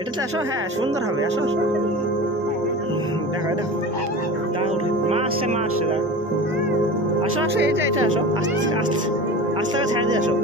এটাতে আসো, হ্যাঁ সুন্দর হবে, আসো আসো। দেখো দেখো, দাঁড়া উঠে মা আসছে, মা আসছে, দাঁড়া। আসো আসো, এটা আসো, আস্তে আস্তে আস্তে করে ছেড়ে দিয়ে আসো।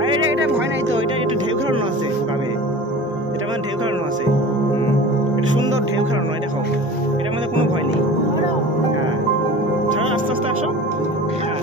আর এটা ভয় নাই তো, এটা ঢেউ খেলানো আছে গ্রামে, এটা মানে ঢেউ খেলানো আছে। এটা সুন্দর ঢেউ খেলানো, দেখো এটার মধ্যে কোনো ভয় নেই। হ্যাঁ ছাড়ো, আস্তে আস্তে আসো। হ্যাঁ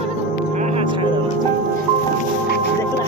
হ্যাঁ হ্যাঁ, ছাড়ো দাও। দেখলা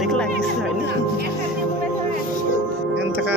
দেখলা কিছু হয়নি। এখান থেকে